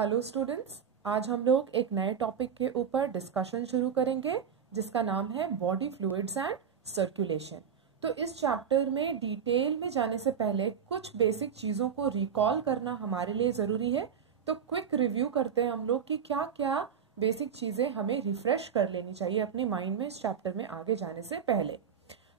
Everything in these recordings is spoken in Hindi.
हेलो स्टूडेंट्स, आज हम लोग एक नए टॉपिक के ऊपर डिस्कशन शुरू करेंगे जिसका नाम है बॉडी फ्लूइड्स एंड सर्कुलेशन। तो इस चैप्टर में डिटेल में जाने से पहले कुछ बेसिक चीज़ों को रिकॉल करना हमारे लिए ज़रूरी है। तो क्विक रिव्यू करते हैं हम लोग कि क्या क्या बेसिक चीज़ें हमें रिफ्रेश कर लेनी चाहिए अपने माइंड में इस चैप्टर में आगे जाने से पहले।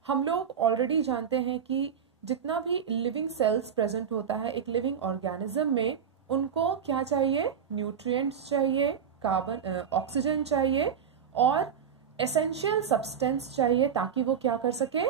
हम लोग ऑलरेडी जानते हैं कि जितना भी लिविंग सेल्स प्रेजेंट होता है एक लिविंग ऑर्गेनिज्म में, उनको क्या चाहिए? न्यूट्रिएंट्स चाहिए, कार्बन ऑक्सीजन चाहिए और एसेंशियल सब्सटेंस चाहिए ताकि वो क्या कर सके?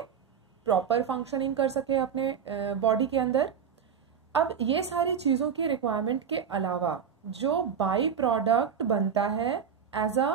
प्रॉपर फंक्शनिंग कर सके अपने बॉडी के अंदर। अब ये सारी चीज़ों की रिक्वायरमेंट के अलावा जो बाई प्रोडक्ट बनता है एज अ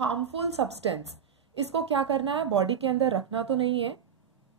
हार्मफुल सब्सटेंस, इसको क्या करना है? बॉडी के अंदर रखना तो नहीं है,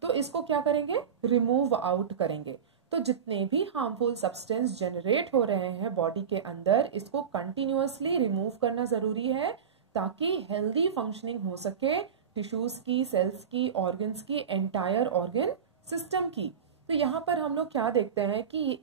तो इसको क्या करेंगे? रिमूव आउट करेंगे। तो जितने भी हार्मफुल सब्सटेंस जनरेट हो रहे हैं बॉडी के अंदर, इसको कंटिन्यूअसली रिमूव करना जरूरी है ताकि हेल्दी फंक्शनिंग हो सके टिश्यूज की, सेल्स की, ऑर्गन्स की, एंटायर ऑर्गन सिस्टम की। तो यहाँ पर हम लोग क्या देखते हैं कि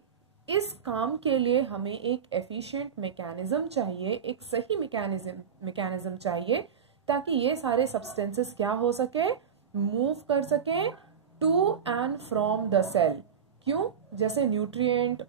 इस काम के लिए हमें एक एफिशिएंट मैकेनिज्म चाहिए, एक सही मैकेनिज्म चाहिए ताकि ये सारे सब्सटेंसेस क्या हो सके? मूव कर सके to and from the cell. क्यों? जैसे न्यूट्रिएंट,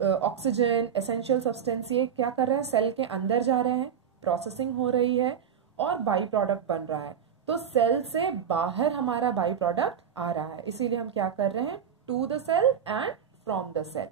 ऑक्सीजन, एसेंशियल सब्सटेंस, ये क्या कर रहे हैं? सेल के अंदर जा रहे हैं, प्रोसेसिंग हो रही है और बाई प्रोडक्ट बन रहा है। तो सेल से बाहर हमारा बाई प्रोडक्ट आ रहा है, इसीलिए हम क्या कर रहे हैं? To the cell and from the cell.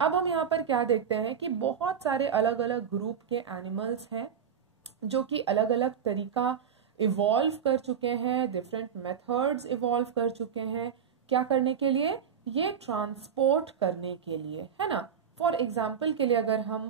अब हम यहाँ पर क्या देखते हैं कि बहुत सारे अलग अलग ग्रुप के एनिमल्स हैं जो कि अलग अलग तरीका इवॉल्व कर चुके हैं, डिफरेंट मेथड्स इवॉल्व कर चुके हैं। क्या करने के लिए? ये ट्रांसपोर्ट करने के लिए, है ना। फॉर एग्जाम्पल के लिए अगर हम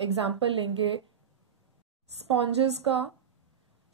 एग्जाम्पल लेंगे स्पॉन्जेस का,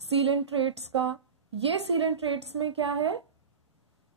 सीलेंट्रेट्स का। ये सीलेंट्रेट्स में क्या है?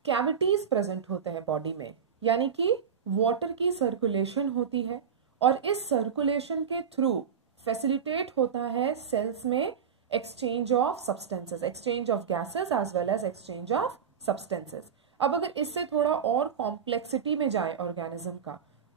कैविटीज प्रेजेंट होते हैं बॉडी में, यानी कि वाटर की सर्कुलेशन होती है और इस सर्कुलेशन के थ्रू फैसिलिटेट होता है सेल्स में exchange of substances, exchange of gases as well as exchange of substances. अब अगर इससे थोड़ा और कॉम्प्लेक्सिटी में जाए ऑर्गेनिज्म का,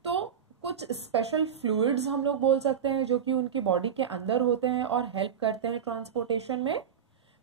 तो कुछ स्पेशल फ्लूइड्स हम लोग बोल सकते हैं जो कि उनकी बॉडी के अंदर होते हैं और हेल्प करते हैं ट्रांसपोर्टेशन में।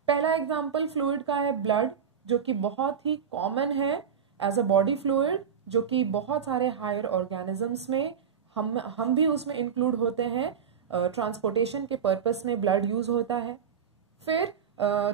पहला एग्जाम्पल फ्लूइड का है ब्लड, जो कि बहुत ही कॉमन है एज अ बॉडी फ्लूइड, जो कि बहुत सारे हायर ऑर्गेनिजम्स में हम भी उसमें इंक्लूड होते हैं। ट्रांसपोर्टेशन के पर्पस में ब्लड यूज होता है। फिर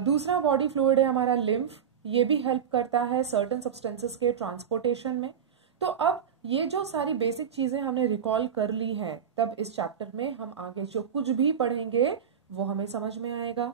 दूसरा बॉडी फ्लूइड है हमारा लिम्फ, ये भी हेल्प करता है सर्टेन सब्सटेंसेस के ट्रांसपोर्टेशन में। तो अब ये जो सारी बेसिक चीजें हमने रिकॉल कर ली हैं, तब इस चैप्टर में हम आगे जो कुछ भी पढ़ेंगे वो हमें समझ में आएगा।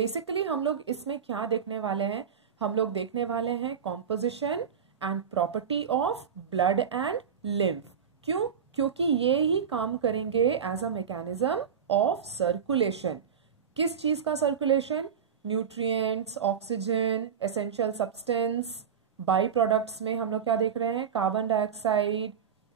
बेसिकली हम लोग इसमें क्या देखने वाले हैं? हम लोग देखने वाले हैं composition and property of blood and lymph. क्यों? क्योंकि ये ही काम करेंगे as a mechanism of circulation. किस चीज का circulation? Nutrients, oxygen, essential substance, by products में हम लोग क्या देख रहे हैं? Carbon dioxide.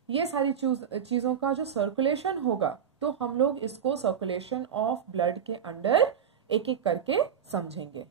ये सारी चीजों का जो सर्कुलेशन होगा, तो हम लोग इसको सर्कुलेशन ऑफ ब्लड के अंडर एक एक करके समझेंगे।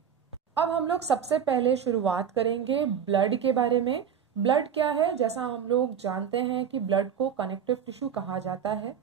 अब हम लोग सबसे पहले शुरुआत करेंगे ब्लड के बारे में। ब्लड क्या है? जैसा हम लोग जानते हैं कि ब्लड को कनेक्टिव टिश्यू कहा जाता है।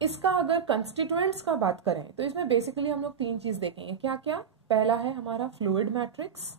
इसका अगर कंस्टिट्यूएंट्स का बात करें तो इसमें बेसिकली हम लोग तीन चीज देखेंगे। क्या क्या? पहला है हमारा फ्लूइड मैट्रिक्स,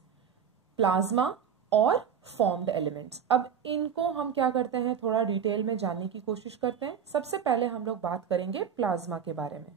प्लाज्मा और फॉर्म्ड एलिमेंट्स। अब इनको हम क्या करते हैं? थोड़ा डिटेल में जानने की कोशिश करते हैं। सबसे पहले हम लोग बात करेंगे प्लाज्मा के बारे में।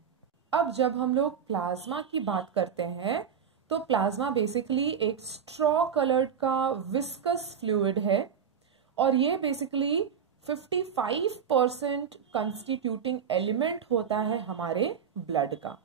अब जब हम लोग प्लाज्मा की बात करते हैं तो प्लाज्मा बेसिकली एक स्ट्रॉ कलर्ड का विस्कस फ्लूइड है और ये बेसिकली 55% कंस्टिट्यूटिंग एलिमेंट होता है हमारे ब्लड का।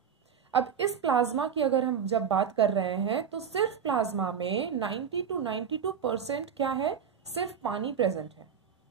अब इस प्लाज्मा की अगर हम जब बात कर रहे हैं तो सिर्फ प्लाज्मा में 90 to 92% क्या है? सिर्फ पानी प्रेजेंट है,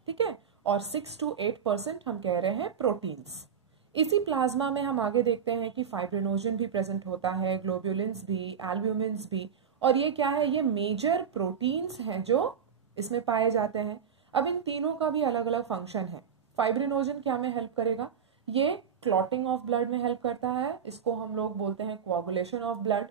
ठीक है, और 6 to 8% हम कह रहे हैं प्रोटीन्स। इसी प्लाज्मा में हम आगे देखते हैं कि फाइब्रिनोजन भी प्रेजेंट होता है, ग्लोब्यूलिन्स भी, एल्ब्यूमिन्स भी, और ये क्या है? ये मेजर प्रोटीन्स हैं जो इसमें पाए जाते हैं। अब इन तीनों का भी अलग अलग फंक्शन है। फाइब्रिनोजन क्या में हेल्प करेगा? ये क्लॉटिंग ऑफ ब्लड में हेल्प करता है, इसको हम लोग बोलते हैं कोआगुलेशन ऑफ ब्लड।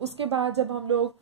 उसके बाद जब हम लोग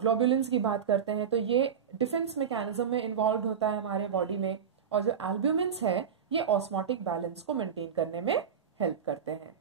ग्लोब्यूलिन्स की बात करते हैं तो ये डिफेंस मैकेनिज्म में इन्वॉल्व होता है हमारे बॉडी में। और जो एल्ब्यूमिन्स है ये ऑस्मोटिक बैलेंस को मेंटेन करने में हेल्प करते हैं।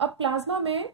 अब प्लाज्मा में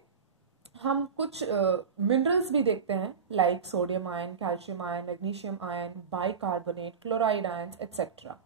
हम कुछ मिनरल्स भी देखते हैं, like sodium ion, calcium ion, magnesium ion, bicarbonate, chloride ions etcetera.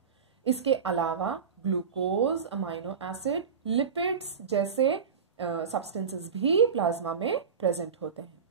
इसके अलावा ग्लूकोज, अमाइनो एसिड, लिपिड्स जैसे सब्सटेंसेस भी प्लाज्मा में प्रेजेंट होते हैं।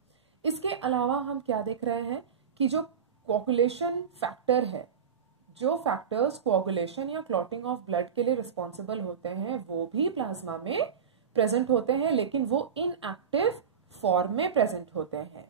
इसके अलावा हम क्या देख रहे हैं कि जो कोआगुलेशन फैक्टर है, जो फैक्टर्स कोआगुलेशन या क्लॉटिंग ऑफ ब्लड के लिए रिस्पॉन्सिबल होते हैं वो भी प्लाज्मा में प्रेजेंट होते हैं, लेकिन वो इनएक्टिव फॉर्म में प्रेजेंट होते हैं।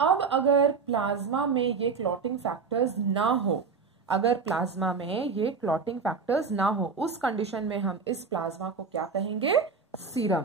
अब अगर प्लाज्मा में ये क्लॉटिंग फैक्टर्स ना हो, अगर प्लाज्मा में ये क्लॉटिंग फैक्टर्स ना हो, उस कंडीशन में हम इस प्लाज्मा को क्या कहेंगे? Serum.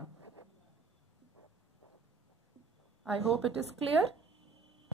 I hope it is clear.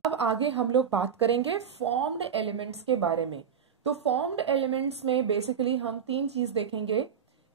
अब आगे हम लोग बात करेंगे फॉर्म्ड एलिमेंट्स के बारे में। तो फॉर्म्ड एलिमेंट्स में बेसिकली हम 3 चीज देखेंगे,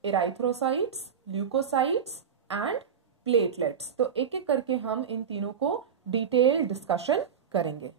एराइथ्रोसाइट्स, ल्यूकोसाइट्स एंड प्लेटलेट्स। तो एक एक करके हम इन तीनों को डिटेल डिस्कशन करेंगे।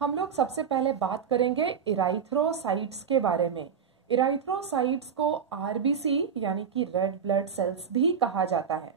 हम लोग सबसे पहले बात करेंगे एराइथ्रोसाइट्स के बारे में। एराइथ्रोसाइट्स को आरबीसी यानी कि रेड ब्लड सेल्स भी कहा जाता है।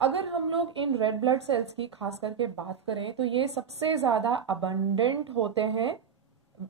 अगर हम लोग इन रेड ब्लड सेल्स की खास करके बात करें तो ये सबसे ज्यादा अबंडेंट होते हैं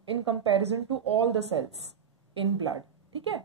in comparison to all the cells in blood. ठीक है,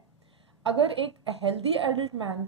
अगर एक हेल्दी एडल्ट मैन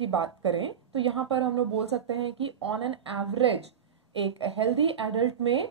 की बात करें तो यहाँ पर हम लोग बोल सकते हैं कि ऑन एन एवरेज एक हेल्दी एडल्ट में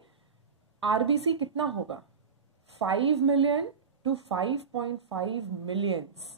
आरबीसी कितना होगा? 5 million to 5.5 millions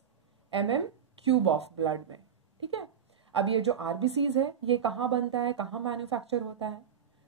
mm³ of blood में। ठीक है, अब ये जो आरबीसीज है ये कहाँ बनता है, कहाँ मैन्युफैक्चर होता है?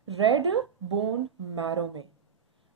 रेड बोन मैरो में।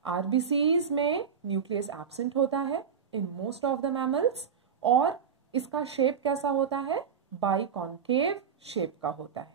आरबीसीज में न्यूक्लियस एब्सेंट होता है in most of the mammals, और इसका शेप कैसा होता है? बाइकॉन्केव शेप का होता है।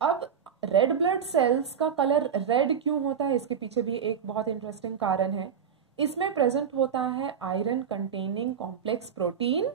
अब रेड ब्लड सेल्स का कलर रेड क्यों होता है, इसके पीछे भी एक बहुत इंटरेस्टिंग कारण है। इसमें प्रेजेंट होता है iron containing complex protein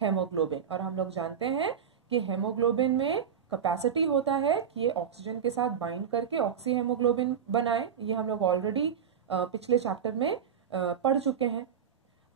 haemoglobin, और हम लोग जानते हैं कि हेमोग्लोबिन में कैपेसिटी होता है कि ये ऑक्सीजन के साथ बाइंड करके ऑक्सी हेमोग्लोबिन बनाए। ये हम लोग ऑलरेडी पिछले चैप्टर में पढ़ चुके हैं।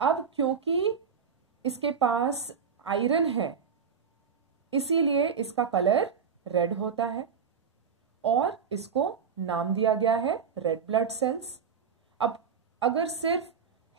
अब क्योंकि इसके पास आयरन है इसीलिए इसका कलर रेड होता है और इसको नाम दिया गया है रेड ब्लड सेल्स। अब अगर सिर्फ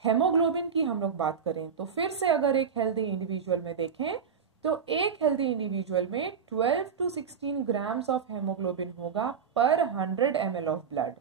हेमोग्लोबिन की हम लोग बात करें तो फिर से अगर एक हेल्दी इंडिविजुअल में देखें तो एक हेल्दी इंडिविजुअल में 12 to 16 ग्राम्स ऑफ हेमोग्लोबिन होगा पर 100 ml ऑफ ब्लड।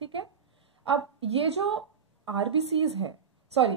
ठीक है, अब ये जो आरबीसीज है,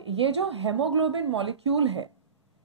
ये जो हेमोग्लोबिन मॉलिक्यूल है,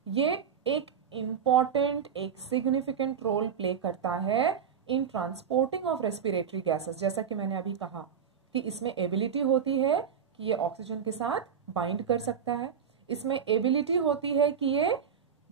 ये एक इम्पॉर्टेंट, एक सिग्निफिकेंट रोल प्ले करता है इन ट्रांसपोर्टिंग ऑफ रेस्पिरेटरी गैसेस। जैसा कि मैंने अभी कहा कि इसमें एबिलिटी होती है कि ये ऑक्सीजन के साथ बाइंड कर सकता है, इसमें एबिलिटी होती है कि ये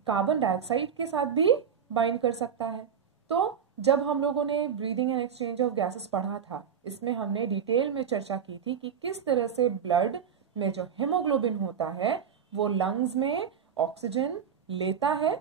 कार्बन डाइऑक्साइड के साथ भी बाइंड कर सकता है। तो जब हम लोगों ने breathing and exchange of gases पढ़ा था, इसमें हमने डिटेल में चर्चा की थी कि किस तरह से ब्लड में जो हेमोग्लोबिन होता है वो लंग्स में ऑक्सीजन लेता है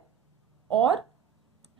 और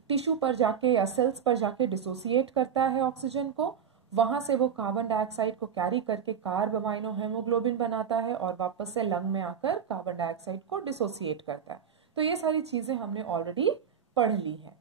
टिश्यू पर जाके या सेल्स पर जाके डिसोसिएट करता है ऑक्सीजन को, वहां से वो कार्बन डाइऑक्साइड को कैरी करके कार्ब अमाइनो हेमोग्लोबिन बनाता है और वापस से लंग में आकर कार्बन डाइऑक्साइड को डिसोसिएट करता है। तो ये सारी चीजें हमने ऑलरेडी पढ़ ली है।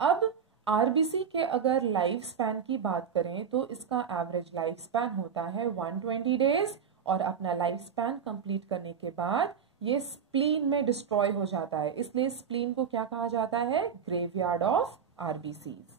अब आरबीसी के अगर लाइफ स्पैन की बात करें तो इसका एवरेज लाइफ स्पैन होता है 120 डेज, और अपना लाइफ स्पैन कंप्लीट करने के बाद ये स्प्लीन में डिस्ट्रॉय हो जाता है, इसलिए स्प्लीन को क्या कहा जाता है? Graveyard of RBCs.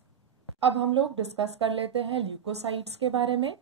अब हम लोग डिस्कस कर लेते हैं ल्यूकोसाइट्स के बारे में।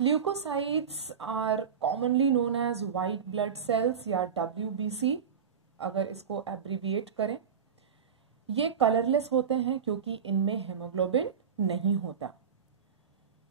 Leukocytes are commonly known as white blood cells या WBC, अगर इसको एब्रीविएट करें। ये कलरलेस होते हैं क्योंकि इनमें हेमोग्लोबिन नहीं होता।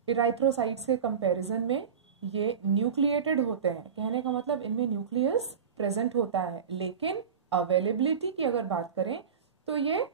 इराइथ्रोसाइट्स के कंपैरिजन में ये न्यूक्लिएटेड होते हैं, कहने का मतलब इनमें न्यूक्लियस प्रेजेंट होता है, लेकिन अवेलेबिलिटी की अगर बात करें तो ये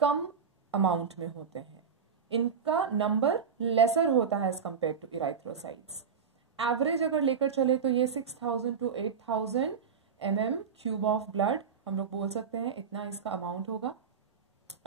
कम अमाउंट में होते हैं, इनका नंबर लेसर होता है एज कंपेयर टू इराइथ्रोसाइट्स। एवरेज अगर लेकर चले तो ये 6000 to 8000 mm³ ऑफ ब्लड हम लोग बोल सकते हैं, इतना इसका अमाउंट होगा।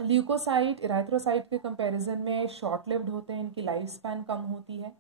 ल्यूकोसाइट इराइथ्रोसाइट के कंपैरिजन में शॉर्ट लिव्ड होते हैं, इनकी लाइफ स्पैन कम होती है।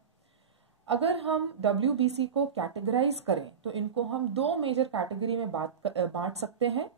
अगर हम WBC को कैटेगराइज करें तो इनको हम 2 मेजर कैटेगरी में बांट सकते हैं।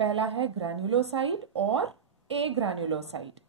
पहला है ग्रैन्युलोसाइट और ए ग्रैन्युलोसाइट।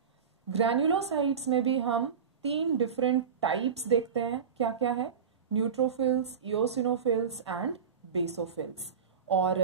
ग्रैन्युलोसाइट्स में भी हम 3 डिफरेंट टाइप्स देखते हैं। क्या क्या है? Neutrophils, eosinophils and basophils. और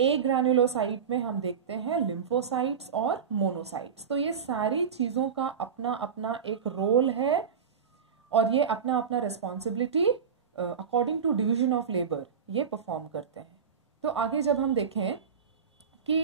ए ग्रैन्युलोसाइट में हम देखते हैं लिम्फोसाइट्स और मोनोसाइट्स। तो ये सारी चीज़ों का अपना अपना एक रोल है और ये अपना अपना responsibility according to division of labour ये परफॉर्म करते हैं। तो आगे जब हम देखें कि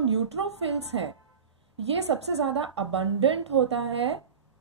न्यूट्रोफिल्स हैं, ये सबसे ज़्यादा अबंडेंट होता है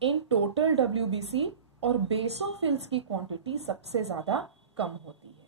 इन टोटल WBC और बेसोफिल्स की क्वांटिटी सबसे ज़्यादा कम होती है।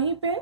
वहीं पे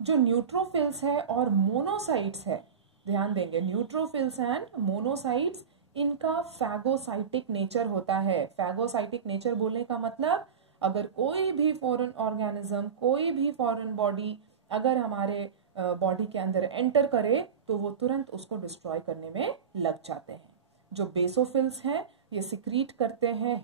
जो न्यूट्रोफिल्स है और मोनोसाइट्स है, ध्यान देंगे न्यूट्रोफिल्स एंड मोनोसाइट्स, इनका फैगोसाइटिक नेचर होता है। फैगोसाइटिक नेचर बोलने का मतलब अगर कोई भी फॉरेन ऑर्गेनिज्म, कोई भी फॉरेन बॉडी अगर हमारे बॉडी के अंदर एंटर करे तो वो तुरंत उसको डिस्ट्रॉय करने में लग जाते हैं। जो बेसोफिल्स हैं ये सिक्रीट करते हैं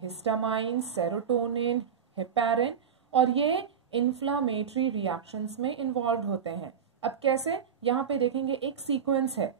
हिस्टामाइन, सेरोटोनिन, हेपेरिन और ये इन्फ्लामेटरी रिएक्शंस में इन्वॉल्व होते हैं। अब कैसे? यहाँ पे देखेंगे एक सीक्वेंस है।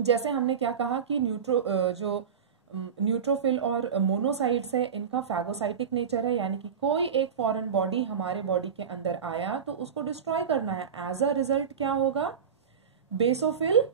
जैसे हमने क्या कहा कि न्यूट्रोफिल और मोनोसाइट्स है, इनका फैगोसाइटिक नेचर है, यानी कि कोई एक फॉरेन बॉडी हमारे बॉडी के अंदर आया तो उसको डिस्ट्रॉय करना है। एज अ रिजल्ट क्या होगा? बेसोफिल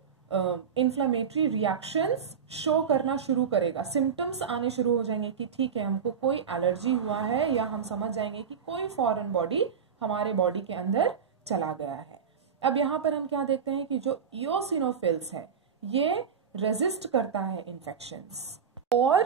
इन्फ्लामेटरी रिएक्शंस शो करना शुरू करेगा, सिम्टम्स आने शुरू हो जाएंगे कि ठीक है हमको कोई एलर्जी हुआ है, या हम समझ जाएंगे कि कोई फॉरेन बॉडी हमारे बॉडी के अंदर चला गया है। अब यहाँ पर हम क्या देखते हैं कि जो इओसिनोफिल्स है ये रेजिस्ट करता है इन्फेक्शंस और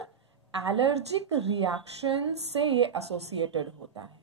एलर्जिक रिएक्शन से ये एसोसिएटेड होता है।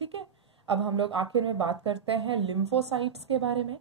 ठीक है, अब हम लोग आखिर में बात करते हैं लिम्फोसाइट्स के बारे में।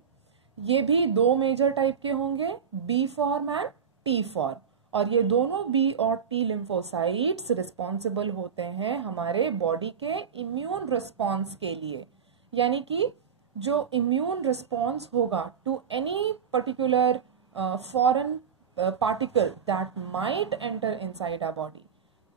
ये भी 2 मेजर टाइप के होंगे, B form and T form, और ये दोनों बी और टी लिम्फोसाइट्स रिस्पॉन्सिबल होते हैं हमारे बॉडी के इम्यून रिस्पॉन्स के लिए। यानी कि जो इम्यून रिस्पॉन्स होगा to any particular foreign particle that might enter inside our body,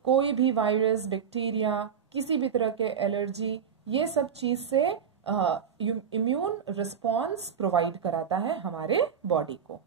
कोई भी वायरस, बैक्टीरिया, किसी भी तरह के एलर्जी, ये सब चीज से इम्यून रिस्पॉन्स प्रोवाइड कराता है हमारे बॉडी को।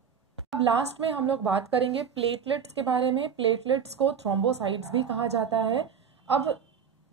अब लास्ट में हम लोग बात करेंगे प्लेटलेट्स के बारे में। प्लेटलेट्स को थ्रोम्बोसाइट्स भी कहा जाता है। अब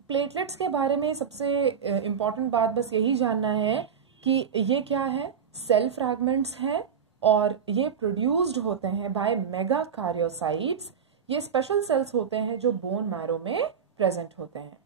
प्लेटलेट्स के बारे में सबसे इम्पॉर्टेंट बात बस यही जानना है कि ये क्या है? सेल फ्रैगमेंट्स हैं और ये प्रोड्यूस्ड होते हैं बाय मेगाकार्योसाइट्स। ये स्पेशल सेल्स होते हैं जो बोन मैरो में प्रेजेंट होते हैं।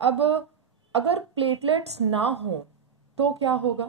अब अगर प्लेटलेट्स ना हो तो क्या होगा?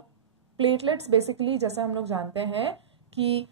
प्लेटलेट्स बेसिकली जैसे हम लोग जानते हैं कि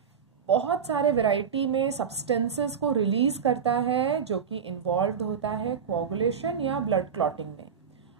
बहुत सारे वैरायटी में सब्सटेंसेस को रिलीज करता है जो कि इन्वॉल्व होता है कोआगुलेशन या ब्लड क्लॉटिंग में।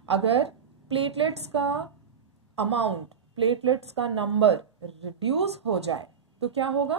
अगर प्लेटलेट्स का अमाउंट, प्लेटलेट्स का नंबर रिड्यूस हो जाए तो क्या होगा?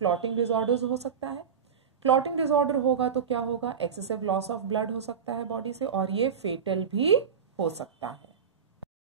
क्लॉटिंग डिसऑर्डर्स हो सकता है। क्लॉटिंग डिसऑर्डर होगा तो क्या होगा? एक्सेसिव लॉस ऑफ ब्लड हो सकता है बॉडी से और ये फेटल भी हो सकता है।